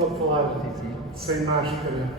pode falar sem máscara.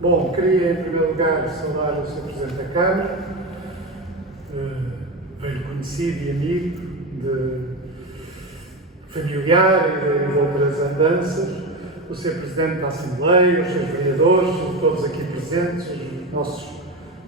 Bom, queria em primeiro lugar saudar o Sr. Presidente da Câmara, velho conhecido e amigo, familiar e de outras andanças, o Sr. Presidente da Assembleia, os seus vereadores, todos aqui presentes, os nossos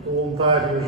voluntários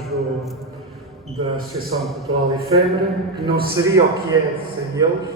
da Associação Cultural Efêmera, que não seria o que é sem eles,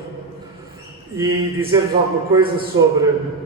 e dizer-vos alguma coisa sobre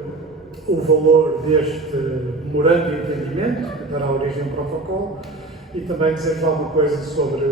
o valor deste memorando de entendimento, que dará origem ao protocolo, e também dizer-vos alguma coisa sobre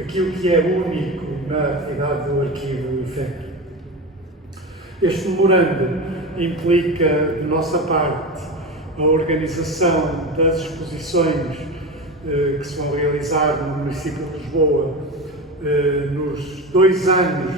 aquilo que é único na atividade do Arquivo Efêmera. Este memorando implica, de nossa parte, a organização das exposições que se vão realizar no município de Lisboa nos 2 anos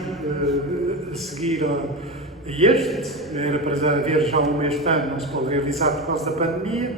a seguir a este. Era para haver já este ano, não se pode realizar por causa da pandemia,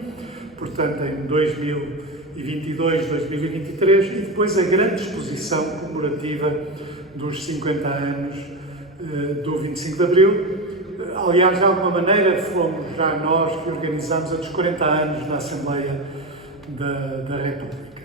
portanto em 2022, 2023, e depois a grande exposição comemorativa dos 50 anos do 25 de Abril. Aliás, de alguma maneira, fomos já nós que organizamos a dos 40 anos na Assembleia da República.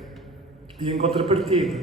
E, em contrapartida,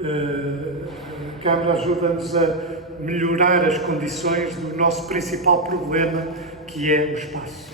a Câmara ajuda-nos a melhorar as condições do nosso principal problema, que é o espaço.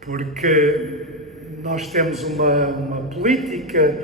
Porque nós temos uma política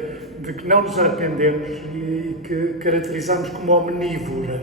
de que não nos arrependemos e que caracterizamos como omnívora.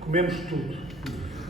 Comemos tudo.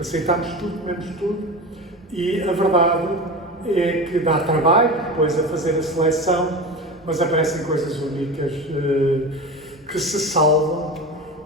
Aceitamos tudo, comemos tudo, e a verdade é que dá trabalho depois a fazer a seleção, mas aparecem coisas únicas que se salvam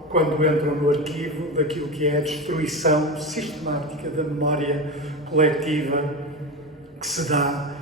quando entram no arquivo daquilo que é a destruição sistemática da memória coletiva que se dá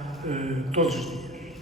todos os dias.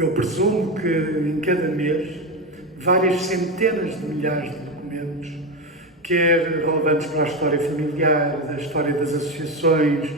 Eu presumo que em cada mês várias centenas de milhares de documentos, quer relevantes para a história familiar, da história das associações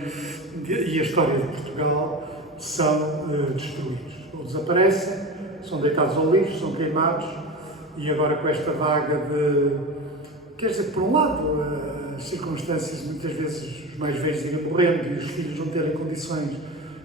e a história de Portugal, são destruídos. Ou desaparecem, são deitados ao lixo, são queimados, e agora com esta vaga de... Quer dizer, por um lado, as circunstâncias, muitas vezes os mais velhos irem morrendo e os filhos não terem condições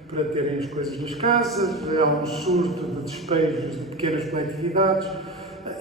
para terem as coisas nas casas, há um surto de despejos de pequenas coletividades,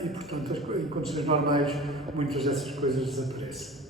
e, portanto, em condições normais, muitas dessas coisas desaparecem.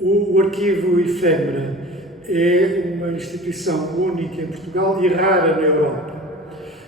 O Arquivo Efêmera é uma instituição única em Portugal e rara na Europa,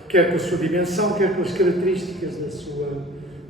quer pela sua dimensão, quer pelas características da sua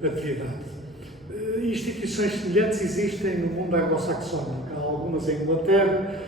atividade. Instituições semelhantes existem no mundo anglo-saxónico. Há algumas em Inglaterra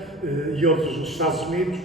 e outras nos Estados Unidos,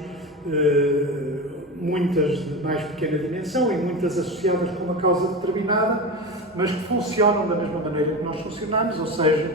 muitas de mais pequena dimensão e muitas associadas com uma causa determinada, mas que funcionam da mesma maneira que nós funcionamos, ou seja,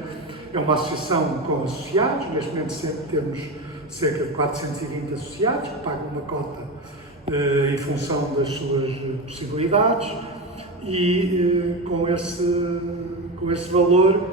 é uma associação com associados. Neste momento sempre temos cerca de 420 associados que pagam uma cota em função das suas possibilidades, e com esse valor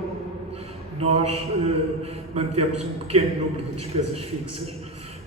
nós mantemos um pequeno número de despesas fixas,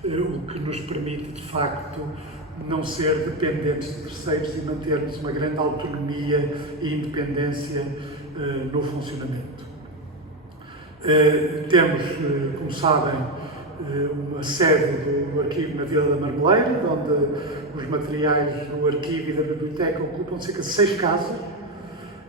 o que nos permite, de facto, não ser dependentes de terceiros e mantermos uma grande autonomia e independência no funcionamento. Temos, como sabem, uma sede do arquivo na Vila da Marmeleira, onde os materiais do arquivo e da biblioteca ocupam cerca de 6 casas.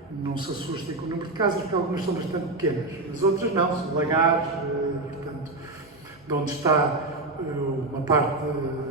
Não se assustem com o número de casas, porque algumas são bastante pequenas, as outras não, são lagares, portanto, de onde está a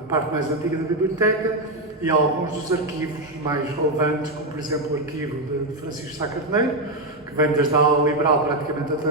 parte mais antiga da biblioteca, e alguns dos arquivos mais relevantes, como por exemplo o arquivo de Francisco Sá Carneiro, que vem desde a ala liberal praticamente até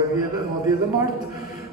ao dia da morte,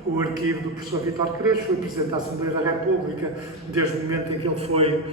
o arquivo do professor Vítor Crespo, foi Presidente da Assembleia da República desde o momento em que ele foi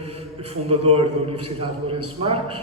fundador da Universidade de Lourenço Marques.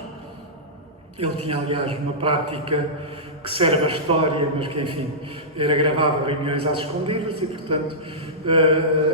Ele tinha, aliás, uma prática que serve à história, mas que, enfim, era gravava reuniões às escondidas e, portanto,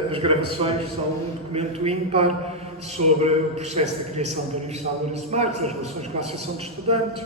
as gravações são um documento ímpar sobre o processo de criação da Universidade de Lourenço Marques, as relações com a Associação de Estudantes,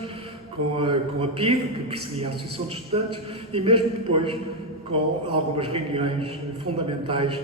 com a PID, que perseguia a Associação de Estudantes, e mesmo depois com algumas reuniões fundamentais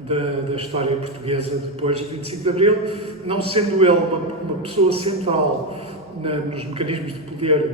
da história portuguesa depois de 25 de Abril, não sendo ele uma pessoa central nos mecanismos de poder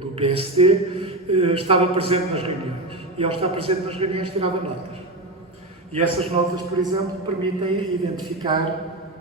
do PSD, estava presente nas reuniões. E ao estar presente nas reuniões tirava notas. E essas notas, por exemplo, permitem identificar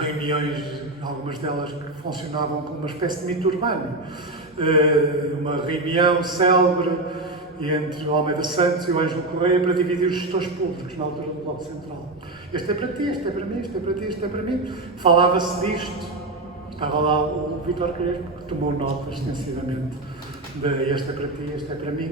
reuniões, algumas delas que funcionavam como uma espécie de mito urbano. Uma reunião célebre entre o Almeida Santos e o Ângelo Correia para dividir os gestores públicos na altura do Bloco Central. Este é para ti, este é para mim, este é para ti, este é para mim. Falava-se disto. Estava lá o Vítor Crespo, que tomou nota extensivamente de este é para ti, este é para mim,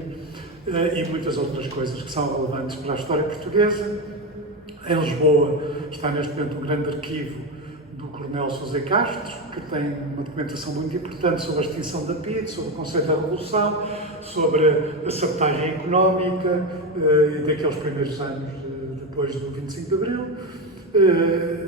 e muitas outras coisas que são relevantes para a história portuguesa. Em Lisboa está neste momento um grande arquivo do Coronel Sousa Castro, que tem uma documentação muito importante sobre a extinção da PIDE, sobre o conceito da Revolução, sobre a sabotagem económica e daqueles primeiros anos depois do 25 de Abril,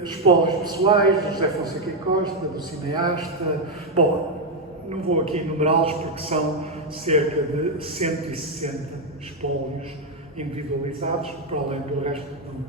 espólios pessoais do José Fonseca e Costa, do cineasta. Bom, não vou aqui enumerá-los porque são cerca de 160 espólios individualizados, para além do resto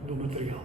do material.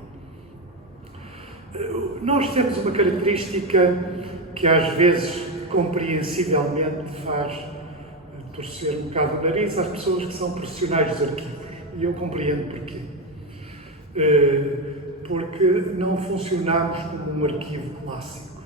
Nós temos uma característica que às vezes, compreensivelmente, faz torcer um bocado o nariz às pessoas que são profissionais dos arquivos. E eu compreendo porquê. Porque não funcionamos como um arquivo clássico.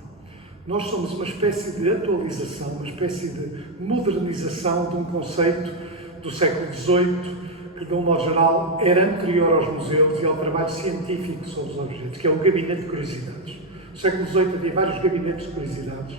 Nós somos uma espécie de atualização, uma espécie de modernização de um conceito do século XVIII, que, de um modo geral, era anterior aos museus e ao trabalho científico sobre os objetos, que é o gabinete de curiosidades. No século XVIII havia vários gabinetes de curiosidades,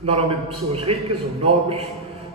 normalmente pessoas ricas ou nobres,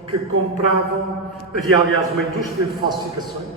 que compravam, havia aliás uma indústria de falsificações,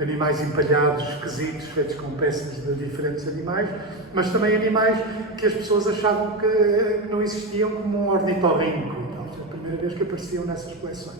animais empalhados, esquisitos, feitos com peças de diferentes animais, mas também animais que as pessoas achavam que não existiam, como um ornitorrinco. Então, foi a primeira vez que apareciam nessas coleções.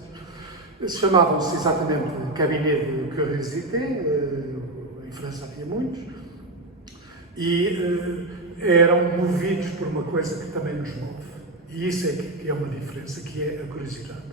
Chamavam-se exatamente Cabinet de Curiosité, em França havia muitos, e eram movidos por uma coisa que também nos move. E isso é que é uma diferença, que é a curiosidade.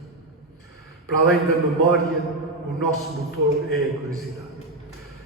Para além da memória, o nosso motor é a curiosidade.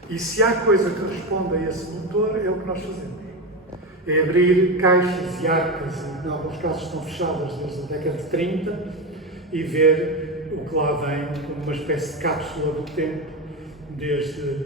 E se há coisa que responde a esse motor, é o que nós fazemos. É abrir caixas e arcas, e em alguns casos estão fechadas desde a década de 30, e ver o que lá vem como uma espécie de cápsula do tempo, desde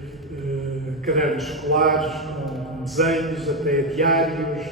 cadernos escolares, com desenhos, até diários,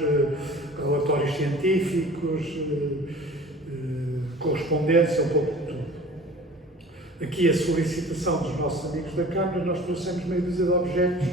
relatórios científicos, correspondência, um pouco de tudo. Aqui a solicitação dos nossos amigos da Câmara, nós trouxemos meia dúzia de objetos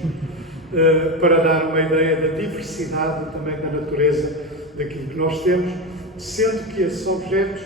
para dar uma ideia da diversidade e também da natureza daquilo que nós temos, sendo que esses objetos,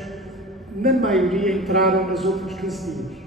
na maioria, entraram nos últimos 15 dias.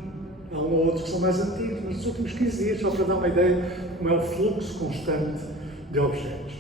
Há um ou outro que são mais antigos, mas nos últimos 15 dias, só para dar uma ideia de como é o fluxo constante de objetos.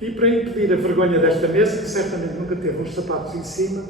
E para impedir a vergonha desta mesa, que certamente nunca teve uns sapatos em cima,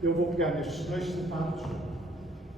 eu vou pegar nestes dois sapatos,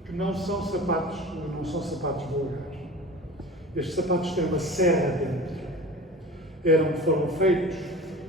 que não são sapatos vulgares. Estes sapatos têm uma serra dentro. Foram feitos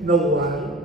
na Loire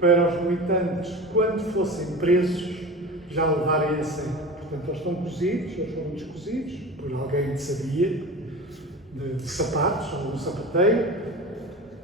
para os militantes, quando fossem presos, já levarem a sério. Portanto, eles estão cozidos, eles foram descozidos por alguém que sabia de sapatos, algum sapateiro,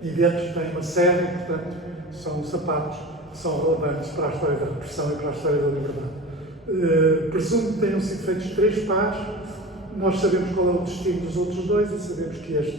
e dentro tem uma serra e, portanto, são sapatos que são relevantes para a história da repressão e para a história da liberdade. Presumo que tenham sido feitos 3 pares. Nós sabemos qual é o destino dos outros 2 e sabemos que este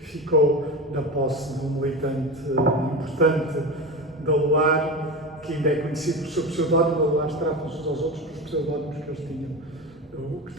ficou na posse de um militante importante da Loire, que ainda é conhecido por seu pseudónimo. Da Loire tratam-se uns aos outros pelos pseudónimos que eles tinham, o que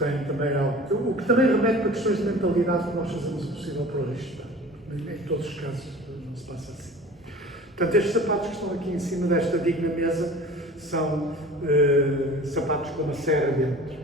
também remete para questões de mentalidade, que nós fazemos o possível para o registrar. Em todos os casos não se passa assim. Portanto, estes sapatos que estão aqui em cima desta digna mesa são sapatos com uma serra dentro.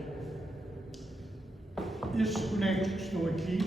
Estes bonecos que estão aqui,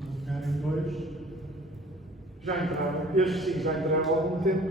vou pegar em 2, já entraram. Estes sim já entraram há algum tempo.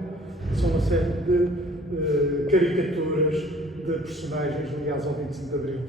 São uma série de caricaturas de personagens ligados ao 25 de Abril.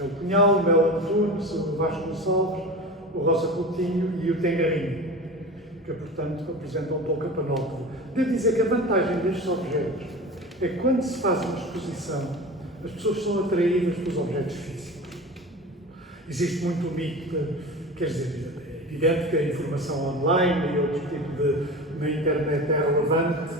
É o Cunhal, o Melo Antunes, o Vasco Gonçalves, o Rosa Coutinho e o Tengarinho, que, portanto, representam um pouco a panóplia. Devo dizer que a vantagem destes objetos é que, quando se faz uma exposição, as pessoas são atraídas pelos objetos físicos. Existe muito o mito, quer dizer, é evidente que a informação online e outro tipo na internet é relevante,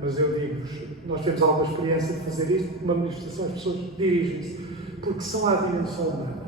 mas eu digo-vos, nós temos alguma experiência de fazer isto, uma manifestação, as pessoas dirigem-se, porque são à dimensão humana,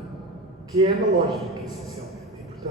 que é analógica, essencialmente.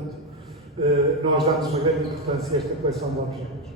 portanto, nós damos uma grande importância a esta coleção de objetos.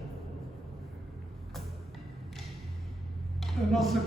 A nossa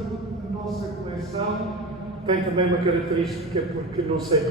coleção tem também uma característica, porque não sei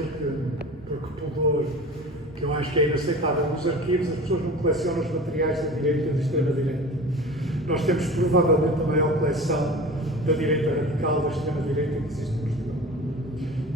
porque pudor, que eu acho que é inaceitável nos arquivos, as pessoas não colecionam os materiais da direita e da extrema-direita. Nós temos provavelmente a maior coleção da direita radical, da extrema-direita que existe no Portugal.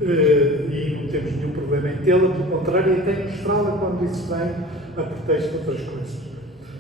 E não temos nenhum problema em tê-la, pelo contrário, e tem mostrá-la quando isso vem a pretexto de outras coisas.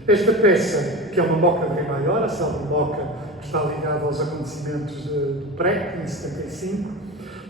Esta peça, que é uma moca de Rei Maior, a célebre moca que está ligada aos acontecimentos do PREC, em 75,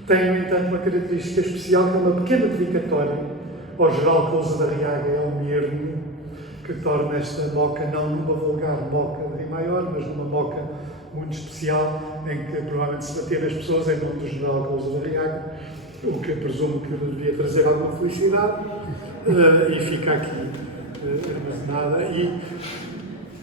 tem, no entanto, uma característica especial, que é uma pequena dedicatória ao General Couso da Riaga e ao Mierno, que torna esta moca não numa vulgar moca de Rei Maior, mas numa moca muito especial, em que provavelmente se bater as pessoas em nome do General Couso da Riaga, o que eu presumo que devia trazer alguma felicidade, e fica aqui armazenada. E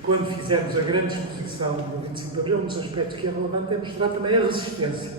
quando fizermos a grande exposição do 25 de Abril, um dos aspectos que é relevante é mostrar também a resistência.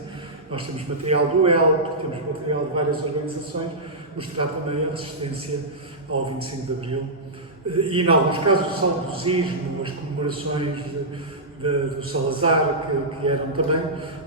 Nós temos material do ELP, temos material de várias organizações, mostrar também a resistência ao 25 de Abril. E, em alguns casos, o saudosismo, as comemorações do Salazar, que eram também,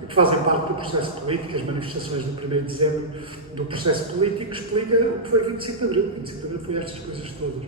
que fazem parte do processo político, as manifestações do 1º de dezembro do processo político, explica o que foi 25 de Abril. 25 de Abril foi estas coisas todas.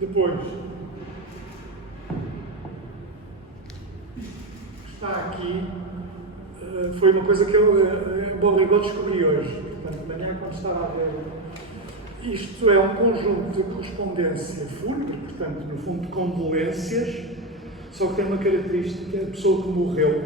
Depois, está aqui, foi uma coisa que eu, em bom rigor, descobri hoje. Portanto, de manhã, quando estava a ver, isto é um conjunto de correspondência fúnebre, portanto, no fundo, de condolências, só que tem uma característica: a pessoa que morreu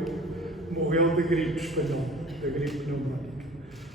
de gripe espanhola, da gripe pneumónica.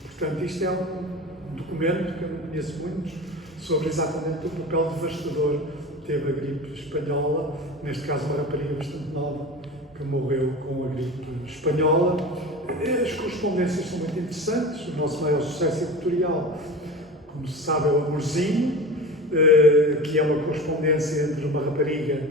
Portanto, isto é um documento que eu não conheço muito sobre exatamente o papel devastador que teve a gripe espanhola, neste caso uma rapariga bastante nova, que morreu com a gripe espanhola. As correspondências são muito interessantes. O nosso maior sucesso editorial, como se sabe, é o Amorzinho, que é uma correspondência entre uma rapariga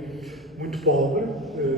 muito pobre,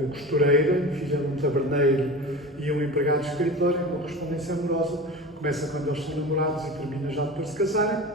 costureira, filha de um taberneiro, e um empregado de escritório. Uma correspondência amorosa, começa quando eles são namorados e termina já depois de casarem,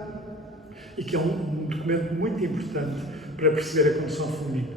e que é um documento muito importante para perceber a condição feminina.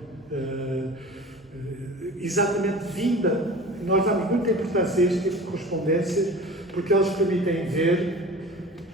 Exatamente vinda, nós damos muita importância a este tipo de correspondências, porque elas permitem ver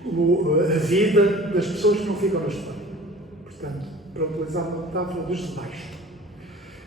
a vida das pessoas que não ficam na história. Portanto, para utilizar uma metáfora, dos de baixo.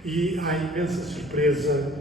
E há imensa surpresa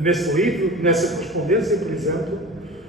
nesse livro, nessa correspondência, por exemplo,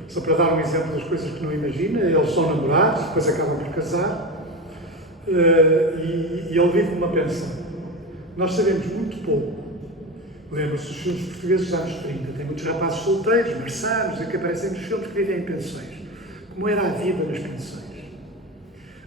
só para dar um exemplo das coisas que não imagina. Eles são namorados, depois acabam por casar, e ele vive numa pensão. Nós sabemos muito pouco. Lembra-se dos filmes portugueses dos anos 30. Tem muitos rapazes solteiros, marçanos, que aparecem nos filmes, que vivem em pensões. Como era a vida nas pensões?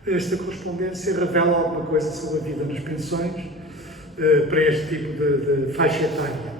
Esta correspondência revela alguma coisa sobre a vida nas pensões para este tipo de faixa etária.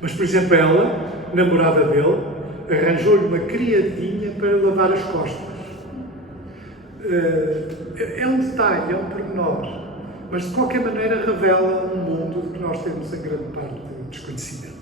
Mas, por exemplo, ela, namorada dele, arranjou-lhe uma criadinha para lavar as costas. É um detalhe, é um pormenor, mas de qualquer maneira revela um mundo de que nós temos em grande parte de desconhecimento.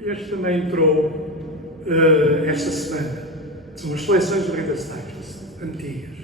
Este também entrou esta semana. São as seleções do Reader's Digest, antigas.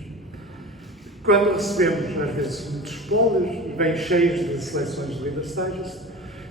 Quando recebemos, às vezes, muitos espólios, bem cheios de seleções do Reader's Digest,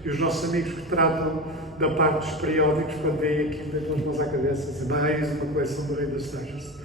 e os nossos amigos que tratam da parte dos periódicos, quando veem aquilo, deitam as mãos à cabeça e dizem: mais uma coleção do Reader's Digest.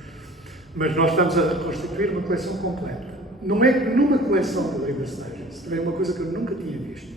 Mas nós estamos a reconstituir uma coleção completa. Não é que numa coleção do Reader's Digest, também é uma coisa que eu nunca tinha visto.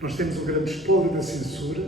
Nós temos um grande espólio da censura,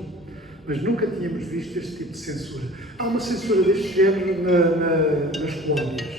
mas nunca tínhamos visto este tipo de censura. Há uma censura deste género nas colónias,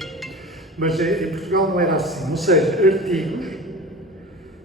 mas em Portugal não era assim. Ou seja, artigos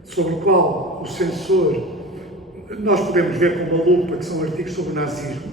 sobre o qual o censor, nós podemos ver com uma lupa que são artigos sobre o nazismo.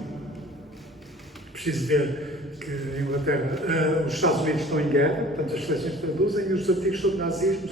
Preciso ver que em Inglaterra, os Estados Unidos estão em guerra, portanto as seleções traduzem, e os artigos sobre o nazismo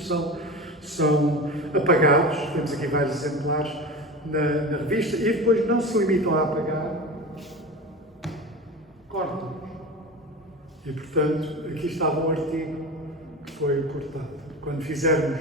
são apagados. Temos aqui vários exemplares na revista, e depois não se limitam a apagar, cortam. E, portanto, aqui estava um artigo que foi cortado. Quando fizermos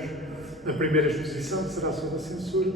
a primeira exposição, que será sobre a censura,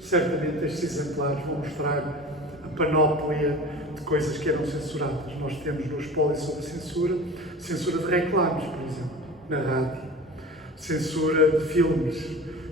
certamente estes exemplares vão mostrar a panóplia de coisas que eram censuradas. Nós temos no espólio sobre censura de reclames, por exemplo, na rádio, censura de filmes,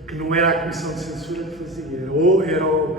que não era a Comissão de Censura que fazia, ou era o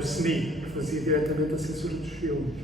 CNI, que fazia diretamente a censura dos filmes.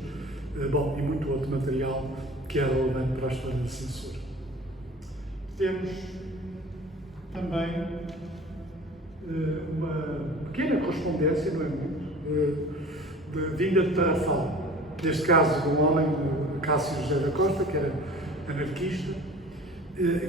Bom, e muito outro material que é relevante para a história da censura. Temos também uma pequena correspondência, não é muito, vinda de Tarrafal, neste caso de um homem, Cássio José da Costa, que era anarquista.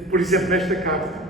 Por exemplo, nesta carta,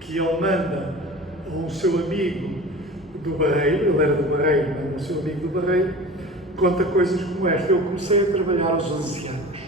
que ele manda a um seu amigo do Barreiro, ele era do Barreiro, manda a um seu amigo do Barreiro, conta coisas como esta: eu comecei a trabalhar aos 11 anos.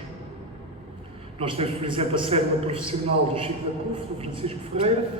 Nós temos, por exemplo, a cédula profissional do Chico da CUF, do Francisco Ferreira,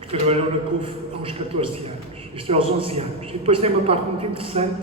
que trabalhou na CUF aos 14 anos. Isto é aos 11 anos. E depois tem uma parte muito interessante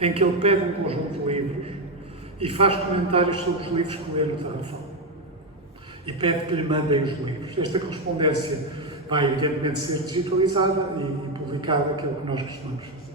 em que ele pede um conjunto de livros e faz comentários sobre os livros que lê no Tarrafal. E pede que lhe mandem os livros. Esta correspondência vai, evidentemente, ser digitalizada e publicada, que é o que nós costumamos fazer.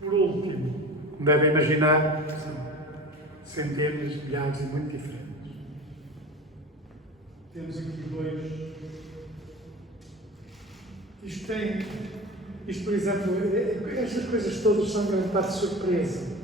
Por último, como devem imaginar, são centenas, milhares e muito diferentes. Temos aqui dois. Isto, por exemplo, estas coisas todas são grande parte de surpresa,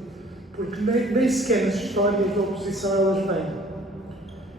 porque nem sequer nas histórias da oposição elas vêm.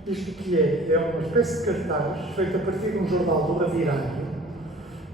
Isto que é uma espécie de cartaz feito a partir de um jornal do Avirário,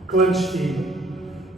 clandestino.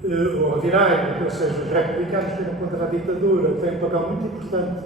O Avirário, ou seja, os republicanos que eram contra a ditadura, têm um papel muito importante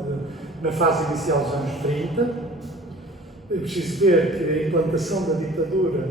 na fase inicial dos anos 30. É preciso ver que a implantação da ditadura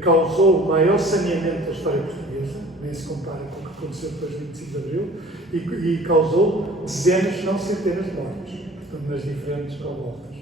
causou o maior saneamento da história portuguesa, nem se compara com o que aconteceu depois de 25 de Abril, e causou dezenas, se não centenas de mortes, portanto, nas diferentes revoltas.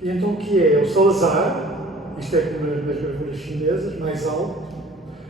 E então o que é? O Salazar, isto é como nas gravuras chinesas, mais alto,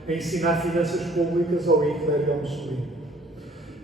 a ensinar finanças públicas ao Hitler e ao Mussolini.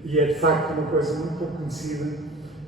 E é de facto uma coisa muito pouco conhecida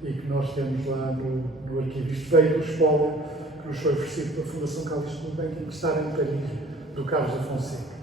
e que nós temos lá no arquivo. Isto veio do espólio que nos foi oferecido pela Fundação Carlos Gulbenkian, que está em Paris, do Carlos da Fonseca.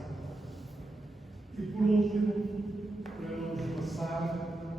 E por último, para não nos passar,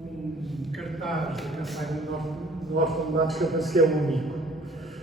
um cartaz da campanha do Norte de Matos, que eu penso que é o único.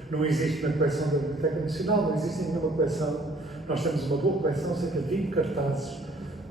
Não existe na coleção da Biblioteca Nacional, não existe em nenhuma coleção. Nós temos uma boa coleção, cerca de 20 cartazes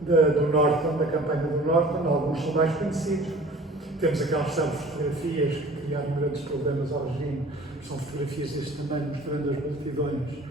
do Norton, da campanha do Norton, alguns são mais conhecidos. Temos aquelas fotografias que criaram grandes problemas ao regime, são fotografias deste tamanho, mostrando as multidões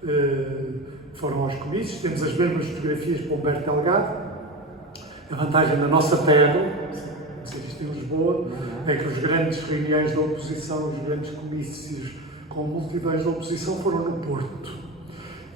que foram aos comícios. Temos as mesmas fotografias para Humberto Delgado. A vantagem da nossa terra, não sei se isto em Lisboa, é que os grandes reuniões da oposição, os grandes comícios com multidões da oposição foram no Porto.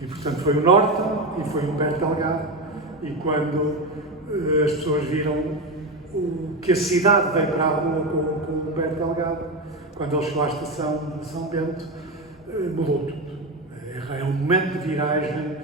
E, portanto, foi o Norton e foi o Humberto Delgado. E quando as pessoas viram que a cidade veio para a rua com o Humberto Delgado, quando ele chegou à estação de São Bento, mudou tudo. É um momento de viragem.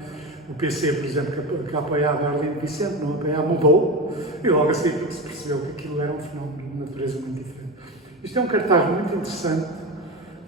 O PC, por exemplo, que apoiava Arlindo Vicente, não apoiava, mudou. E logo assim se percebeu que aquilo era um fenómeno de natureza muito diferente. Isto é um cartaz muito interessante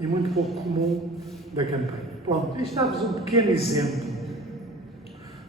e muito pouco comum da campanha. Pronto, isto dá-vos um pequeno exemplo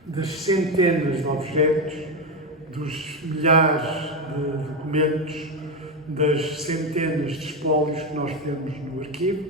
das centenas de objetos, dos milhares de documentos, das centenas de espólios que nós temos no arquivo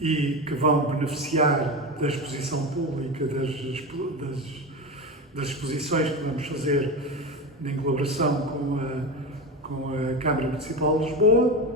e que vão beneficiar da exposição pública, das exposições que vamos fazer em colaboração com a Câmara Municipal de Lisboa.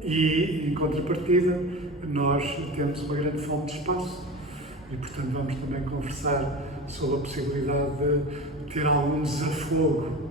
E, em contrapartida, nós temos uma grande fonte de espaço e, portanto, vamos também conversar sobre a possibilidade de ter algum desafogo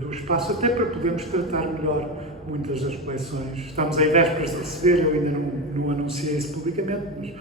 do espaço, até para podermos tratar melhor muitas das coleções. Estamos em vésperas de receber, eu ainda não anunciei isso publicamente, mas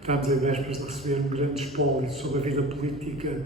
estamos em vésperas de receber um grande espólio sobre a vida política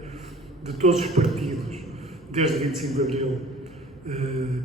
de todos os partidos, desde 25 de Abril,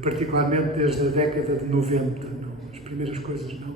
particularmente desde a década de 90, não, as primeiras coisas não,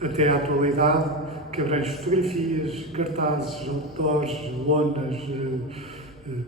até à atualidade, que abrange fotografias, cartazes, outdoors, lonas,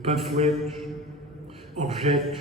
panfletos, objetos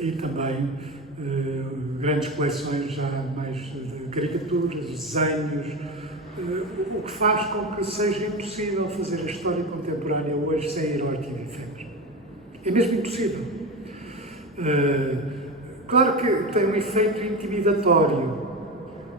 e também grandes coleções já mais de caricaturas, desenhos, o que faz com que seja impossível fazer a história contemporânea hoje sem ir ao arquivo efêmero. É mesmo impossível. Claro que tem um efeito intimidatório.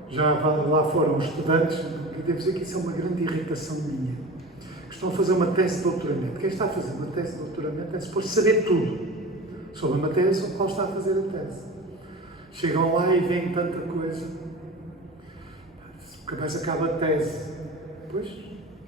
Já lá foram estudantes, e devo dizer que isso é uma grande irritação minha, que estão a fazer uma tese de doutoramento. Quem está a fazer uma tese de doutoramento é suposto saber tudo sobre a matéria sobre a qual está a fazer a tese. Chegam lá e veem tanta coisa. Nunca mais acaba a tese. Pois,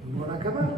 demora a acabar.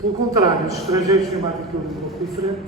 Pelo contrário, os estrangeiros têm uma atitude um pouco diferente,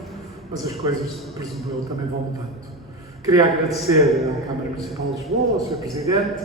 mas as coisas, presumo eu, também vão mudando. Queria agradecer à Câmara Municipal de Lisboa, ao Sr. Presidente,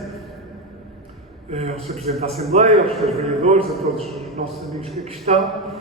ao Sr. Presidente da Assembleia, aos Srs. Vereadores, a todos os nossos amigos que aqui estão,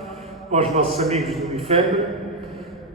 aos nossos amigos do IFEMER,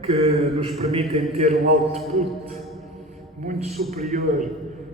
que nos permitem ter um output muito superior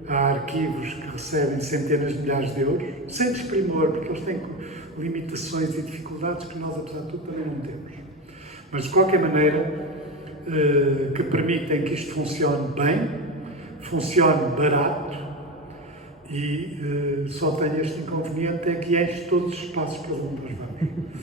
a arquivos que recebem centenas de milhares de euros, sem desprimor, porque eles têm limitações e dificuldades que nós, apesar de tudo, também não temos. Mas, de qualquer maneira, que permitem que isto funcione bem, funcione barato e só tem este inconveniente, é que enche todos os espaços para onde nós vamos.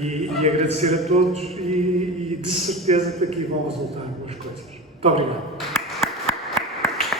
E agradecer a todos e de certeza que aqui vão resultar boas coisas. Muito obrigado.